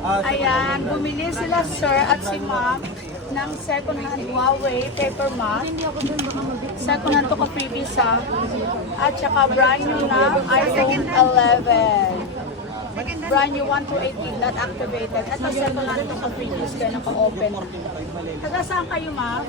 Ayan, bumili sila sir at si ma'am ng second hand Huawei paper mat. Second hand to ka previous ha. At saka brand new na iPhone 11. Brand new 128 gig, not activated. At ang second hand to ka previous kaya naka-open. Taga saan kayo ma'am?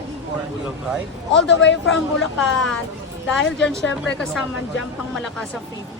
All the way from Bulacan. Dahil dyan syempre kasama dyan pang malakas ang previous.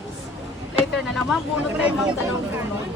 Later na naman, bunot tayo mga talong bunot.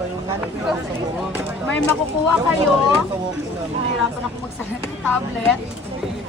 May makukuha kayo. Nahirapan ako magsalit ng tablet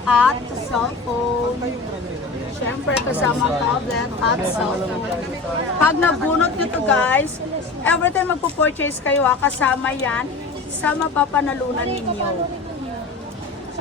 at cellphone. Siyempre kasama ang tablet at cellphone. Pag nabunot nyo to guys, every time magpo-purchase kayo kasama yan sa mapapanalunan ninyo.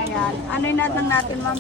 Ayan. Ano yung natin ma'am?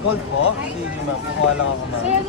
Gold po? Sige ma'am, kukuha lang ako ma'am. Sir.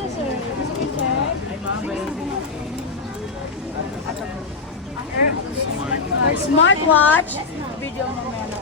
Smartwatch. Video mo muna.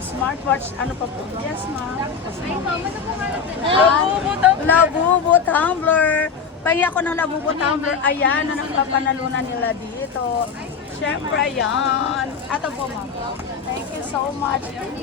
Smartwatch, ano pa po? Yes, ma'am. Labubo tumbler. Pahiya ko ng labubo tumbler. Ayan, na nagpapanalunan nila dito. Siyempre, ayan. Ato po, ma'am. Thank you so much.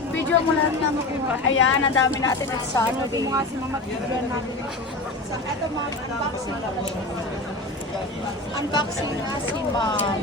Video mo lahat na makuha. Ayan, ang dami natin at sana. Hindi mo nga si mama video natin. So, eto ma'am, unboxing na siya. Unboxing na si ma'am.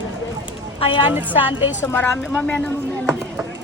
Ayan, it's Sunday. So, marami. Mamaya na.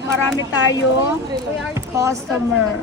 Marami tayo customer.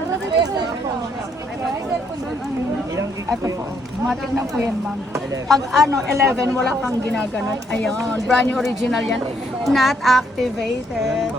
Ito po. Matik na po yan, ma'am. Pag 11, wala kang ginaganap. Ayan. Brand new original yan. Not activated.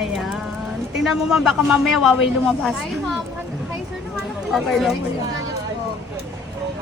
Ayan. Tingnan mo, ma'am. Baka mamaya Huawei lumabas. Hi, ma'am. Hi, sir. Okay lang po yan.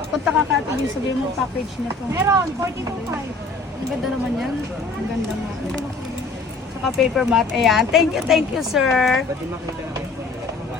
Punta ka katigin, sabihin mo package na to. Meron, 42.5. Ang ganda naman yan. Ang ganda nga. Saka paper mat. Ayan. Thank you, sir.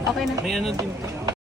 Okay na. May ano din po.